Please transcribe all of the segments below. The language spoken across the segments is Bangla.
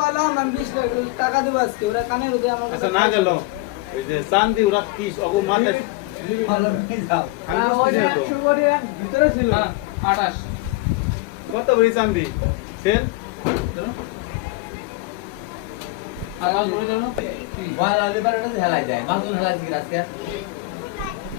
কয়লাম আমি 20 টাকা দেব আজকে ওরা কানে রুদে আমার আচ্ছা না গেল এই যে চান্দি ওরা 30 অগো মাথা ভালো নিয়ে যাও ওই 100 করে ভিতরে ছিল 28 কত বড়ি চান্দি সেল আর লাল করে দাও ভালো দিবার এটা হেলাই যায় মাগুন হেলাই দিকে আজকে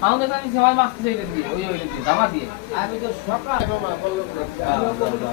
আমাদের কাছে সবাই মাখতে চাইলেন দিয়ে ওই দিয়ে জামা দিয়ে আমি তো সকাল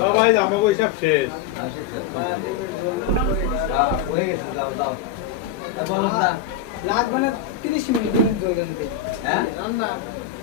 সবাই আমাকে হিসাব শেষ হয়ে গেছে যাও যাও বলো না লাগবে না 30 মিনিট দিন ধরেন হ্যাঁ রান্না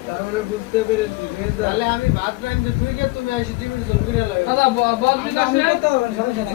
তাহলে বুঝতে পেরেছি তাহলে আমি ভাত রাঁধতে তুই কে তুমি এসে টিভি জল করে লাও দাদা বল দিন আসলে তো সমস্যা নাই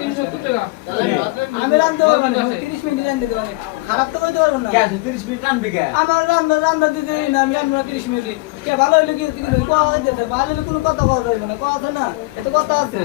370 টাকা আমি রাঁধতে পারবো না 30 মিনিট রাঁধতে দেব না খারাপ তো কইতে পারবো না কে 30 মিনিট টানবে কে আমার রান্না দিতে না আমি রান্না 30 মিনিট কে ভালো হইলো কি কোয়া হইতে ভালো হইলো কোনো কথা কওয়া যাবে না কথা না এত কথা আছে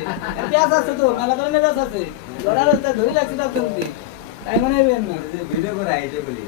পেঁয়াজ আছে তো মেলা করে পেঁয়াজ আছে ধরার ধরে লাগছে তার জন্য তাই মনে হইবেন না ভিডিও করে আইছে বলি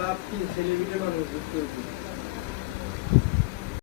লাভ কি ছেলে ভিডিও বানাবো